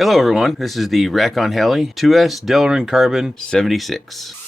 Hello everyone, this is the Rack-On Heli 2S Delrin Carbon 76.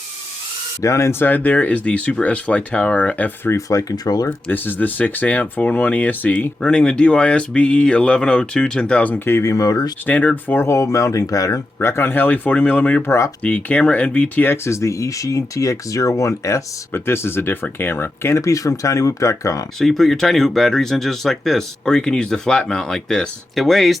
Down inside there is the Super S Flight Tower F3 flight controller. This is the 6 amp 4-in-1 ESC, running the DYS BE 1102 10,000 kV motors, standard 4-hole mounting pattern, Rack-On Heli 40mm prop. The camera and VTX is the eSheen TX01S, but this is a different camera. Canopies from tinywhoop.com. So you put your Tiny Whoop batteries in just like this, or you can use the flat mount like this. It weighs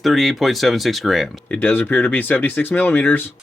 38.76 grams. It does appear to be 76 millimeters.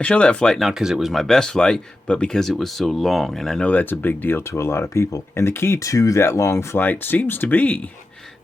I show that flight not because it was my best flight, but because it was so long, and I know that's a big deal to a lot of people. And the key to that long flight seems to be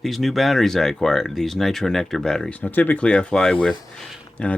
these new batteries I acquired, these Nitro Nectar batteries. Now typically I fly with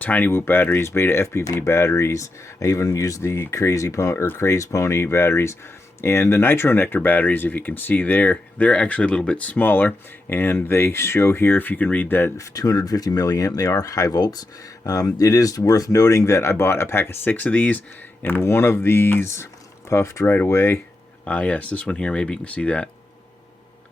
Tiny Whoop batteries, Beta FPV batteries. I even use the Crazy Pony batteries. And the Nitro Nectar batteries, if you can see there, they're actually a little bit smaller, and they show here, if you can read that, 250 milliamp. They are high volts. It is worth noting that I bought a pack of 6 of these, and one of these puffed right away. Yes, this one here, maybe you can see that.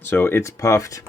So it's puffed.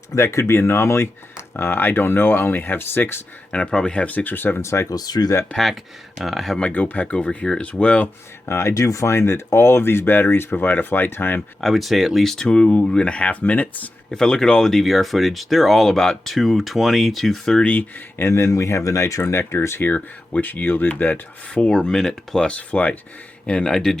That could be an anomaly. I don't know. I only have 6, and I probably have 6 or 7 cycles through that pack. I have my Go pack over here as well. I do find that all of these batteries provide a flight time, I would say at least 2.5 minutes. If I look at all the DVR footage, they're all about 2:20, 2:30, and then we have the Nitro Nectars here, which yielded that 4-minute plus flight. And I did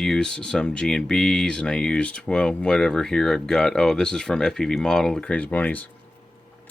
use some G&Bs, and I used, well, whatever here I've got. Oh, this is from FPV Model, the Crazy Ponies.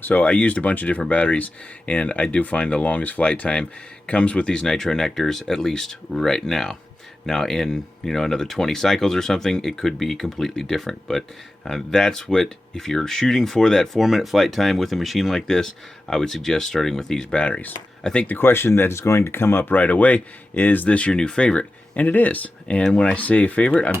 So I used a bunch of different batteries, and I do find the longest flight time comes with these Nitro Nectars, at least right now. Now in, another 20 cycles or something, it could be completely different. But that's what, if you're shooting for that 4-minute flight time with a machine like this, I would suggest starting with these batteries. I think the question that is going to come up right away, is this your new favorite? And it is. And when I say favorite, I'm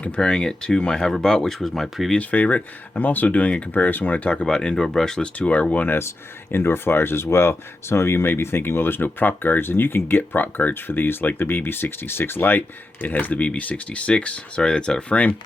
comparing it to my Hoverbot, which was my previous favorite. I'm also doing a comparison when I talk about indoor brushless to our 1S indoor flyers as well. Some of you may be thinking, well, there's no prop guards, and you can get prop guards for these, like the BB66 Lite. It has the BB66. Sorry, that's out of frame.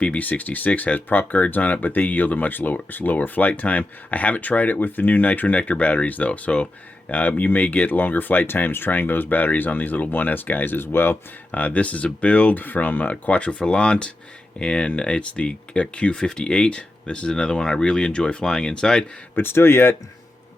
BB66 has prop guards on it, but they yield a much lower flight time. I haven't tried it with the new Nitro Nectar batteries, though, so you may get longer flight times trying those batteries on these little 1S guys as well. This is a build from Quattro Volant, and it's the Q58. This is another one I really enjoy flying inside, but still yet,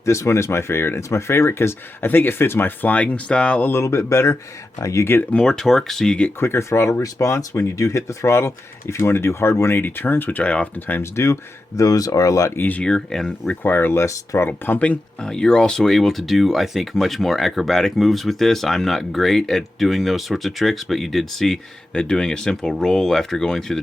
this one is my favorite. It's my favorite because I think it fits my flying style a little bit better. You get more torque, so you get quicker throttle response when you do hit the throttle. If you want to do hard 180 turns, which I oftentimes do, those are a lot easier and require less throttle pumping. You're also able to do, I think, much more acrobatic moves with this. I'm not great at doing those sorts of tricks, but you did see that doing a simple roll after going through the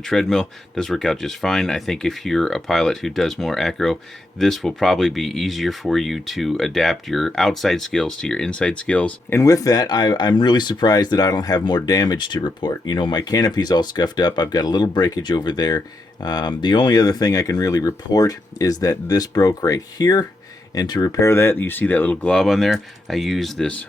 treadmill does work out just fine. I think if you're a pilot who does more acro, this will probably be easier for you to adapt your outside skills to your inside skills. And with that, I'm really surprised that I don't have more damage to report. My canopy's all scuffed up. I've got a little breakage over there. The only other thing I can really report is that this broke right here. And to repair that, you see that little glob on there, I use this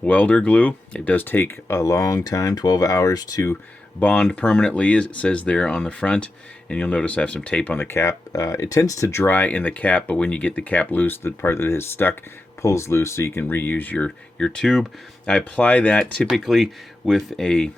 welder glue. It does take a long time, 12 hours to bond permanently, as it says there on the front. And you'll notice I have some tape on the cap. It tends to dry in the cap, but when you get the cap loose, the part that is stuck pulls loose, so you can reuse your tube. I apply that typically with a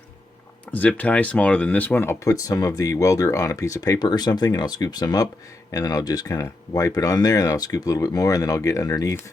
zip tie smaller than this one. I'll put some of the welder on a piece of paper or something, and I'll scoop some up, and then I'll just kind of wipe it on there, and I'll scoop a little bit more, and then I'll get underneath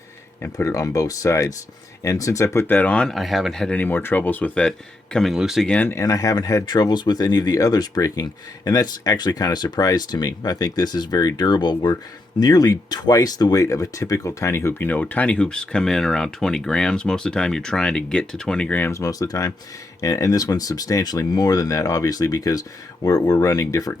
and put it on both sides. And since I put that on, I haven't had any more troubles with that coming loose again, and I haven't had troubles with any of the others breaking. And that's actually kind of surprised to me. I think this is very durable. We're nearly twice the weight of a typical tiny hoop. Tiny hoops come in around 20 grams most of the time. You're trying to get to 20 grams most of the time. And this one's substantially more than that, obviously, because we're running different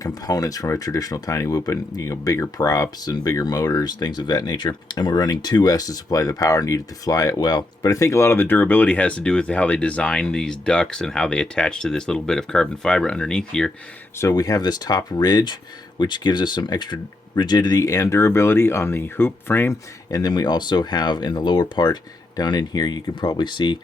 components from a traditional tiny whoop, and bigger props and bigger motors, things of that nature. And we're running 2S to supply the power needed to fly it well. But I think a lot of the durability has to do with how they design these ducts and how they attach to this little bit of carbon fiber underneath here. So we have this top ridge, which gives us some extra rigidity and durability on the hoop frame. And then we also have in the lower part down in here, you can probably see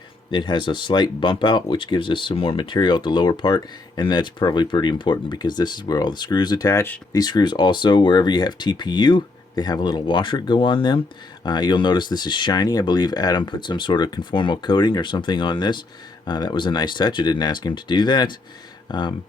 it has a slight bump out, which gives us some more material at the lower part, and that's probably pretty important because this is where all the screws attach. These screws also, wherever you have TPU, they have a little washer go on them. You'll notice this is shiny. I believe Adam put some sort of conformal coating or something on this. That was a nice touch. I didn't ask him to do that.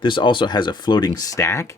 This also has a floating stack,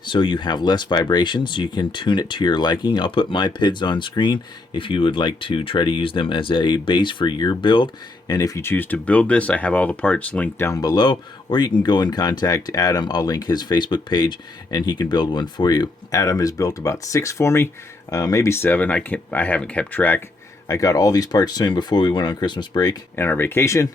so you have less vibration, so you can tune it to your liking. I'll put my PIDs on screen if you would like to try to use them as a base for your build. And if you choose to build this, I have all the parts linked down below, or you can go and contact Adam. I'll link his Facebook page, and he can build one for you. Adam has built about 6 for me, maybe 7. I haven't kept track. I got all these parts to him before we went on Christmas break and our vacation,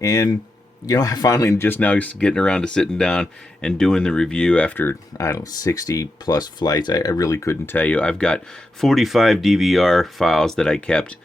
and I finally just now getting around to sitting down and doing the review after, I don't know, 60 plus flights. I really couldn't tell you. I've got 45 DVR files that I kept,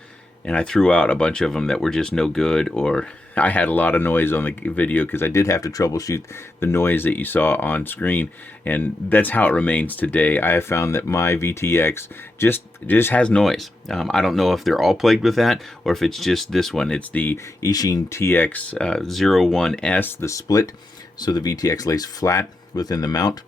and I threw out a bunch of them that were just no good, or I had a lot of noise on the video because I did have to troubleshoot the noise that you saw on screen, and that's how it remains today. I have found that my VTX just has noise. I don't know if they're all plagued with that or if it's just this one. It's the Eachine TX01S, the split, so the VTX lays flat within the mount.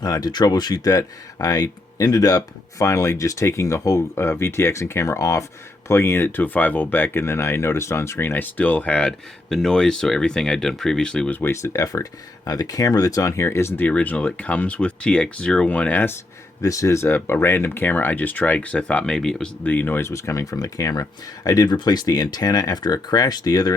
To troubleshoot that, I ended up finally just taking the whole VTX and camera off, plugging it to a 5-volt back, and then I noticed on screen I still had the noise, so everything I'd done previously was wasted effort. The camera that's on here isn't the original that comes with TX01S. This is a random camera I just tried because I thought maybe the noise was coming from the camera. I did replace the antenna after a crash. The other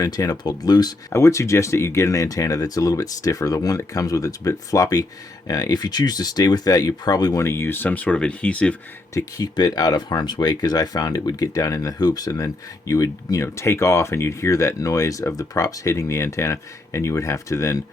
antenna pulled loose. I would suggest that you get an antenna that's a little bit stiffer. The one that comes with it's a bit floppy. If you choose to stay with that, you probably want to use some sort of adhesive to keep it out of harm's way, because I found it would get down in the hoops, and then you would take off and you'd hear that noise of the props hitting the antenna, and you would have to then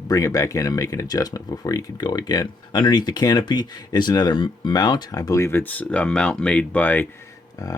bring it back in and make an adjustment before you could go again. Underneath the canopy is another mount. I believe it's a mount made by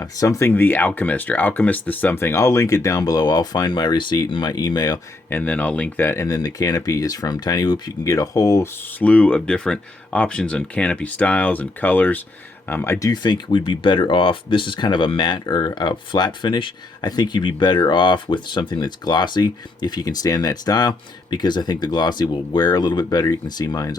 something the Alchemist, or Alchemist the something. I'll link it down below. I'll find my receipt and my email, and then I'll link that. And then the canopy is from Tiny Whoop. You can get a whole slew of different options on canopy styles and colors. I do think we'd be better off. This is kind of a matte or a flat finish. I think you'd be better off with something that's glossy if you can stand that style, because I think the glossy will wear a little bit better. You can see mine's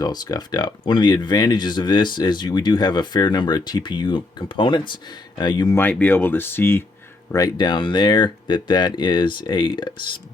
all scuffed up. One of the advantages of this is we do have a fair number of TPU components. You might be able to see right down there that is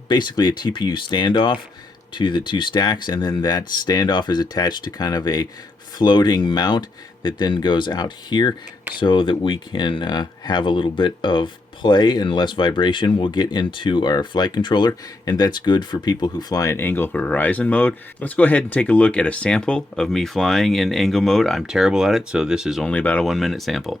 basically a TPU standoff to the two stacks, and then that standoff is attached to kind of a floating mount that then goes out here so that we can have a little bit of play and less vibration. We'll get into our flight controller, and that's good for people who fly in angle horizon mode. Let's go ahead and take a look at a sample of me flying in angle mode. I'm terrible at it, so this is only about a 1-minute sample.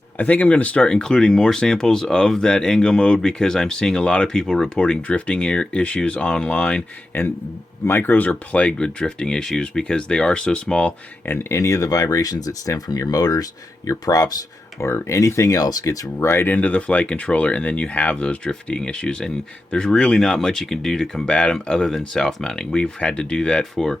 I think I'm going to start including more samples of that angle mode, because I'm seeing a lot of people reporting drifting issues online, and micros are plagued with drifting issues because they are so small, and any of the vibrations that stem from your motors, your props, or anything else gets right into the flight controller, and then you have those drifting issues, and there's really not much you can do to combat them other than self-mounting. We've had to do that for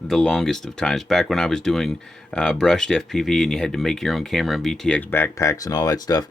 the longest of times. Back when I was doing brushed FPV and you had to make your own camera and VTX backpacks and all that stuff,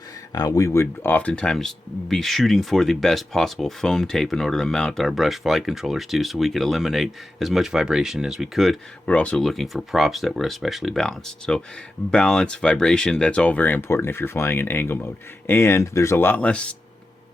we would oftentimes be shooting for the best possible foam tape in order to mount our brush flight controllers to, so we could eliminate as much vibration as we could. We're also looking for props that were especially balanced. So balance, vibration, that's all very important if you're flying in angle mode. And there's a lot less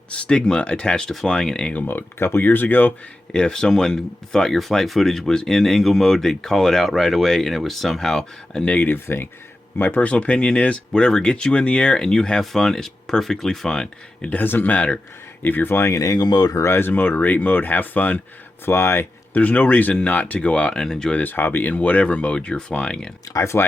stigma attached to flying in angle mode. A couple years ago, if someone thought your flight footage was in angle mode, they'd call it out right away, and it was somehow a negative thing. My personal opinion is whatever gets you in the air and you have fun is perfectly fine. It doesn't matter. If you're flying in angle mode, horizon mode, or rate mode, have fun, fly. There's no reason not to go out and enjoy this hobby in whatever mode you're flying in. I fly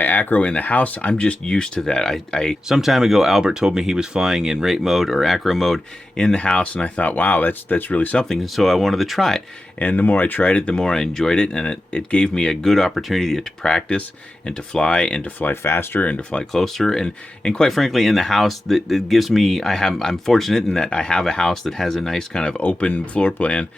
acro in the house. I'm just used to that. Some time ago, Albert told me he was flying in rate mode or acro mode in the house, and I thought, wow, that's really something. And so I wanted to try it. And the more I tried it, the more I enjoyed it, and it gave me a good opportunity to practice and to fly faster and to fly closer. And quite frankly, in the house, that gives me, I'm fortunate in that I have a house that has a nice kind of open floor plan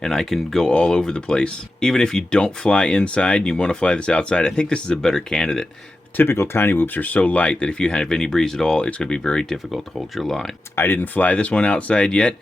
and I can go all over the place. Even if you don't fly inside and you want to fly this outside, I think this is a better candidate. Typical tiny whoops are so light that if you have any breeze at all, it's going to be very difficult to hold your line. I didn't fly this one outside yet,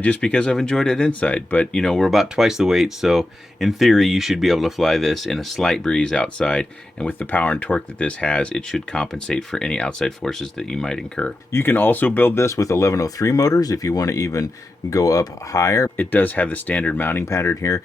just because I've enjoyed it inside. But, you know, we're about twice the weight, so in theory, you should be able to fly this in a slight breeze outside. And with the power and torque that this has, it should compensate for any outside forces that you might incur. You can also build this with 1103 motors if you want to even go up higher. It does have the standard mounting pattern here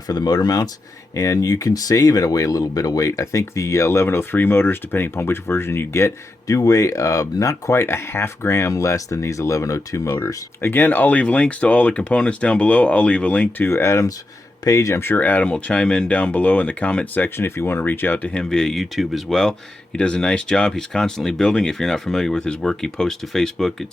for the motor mounts, and you can save it away a little bit of weight. I think the 1103 motors, depending upon which version you get, do weigh not quite a half gram less than these 1102 motors. Again, I'll leave links to all the components down below. I'll leave a link to Adam's page. I'm sure Adam will chime in down below in the comment section if you want to reach out to him via YouTube as well. He does a nice job. He's constantly building. If you're not familiar with his work, he posts to Facebook. It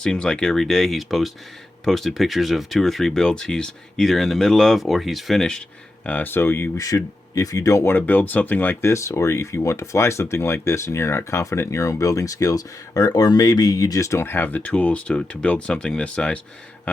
seems like every day he's posted pictures of 2 or 3 builds he's either in the middle of or he's finished. So you should, if you don't want to build something like this, or if you want to fly something like this and you're not confident in your own building skills, or maybe you just don't have the tools to build something this size,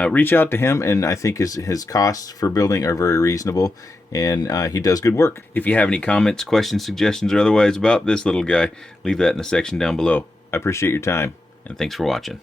reach out to him, and I think his costs for building are very reasonable, and he does good work. If you have any comments, questions, suggestions, or otherwise about this little guy, leave that in the section down below. I appreciate your time, and thanks for watching.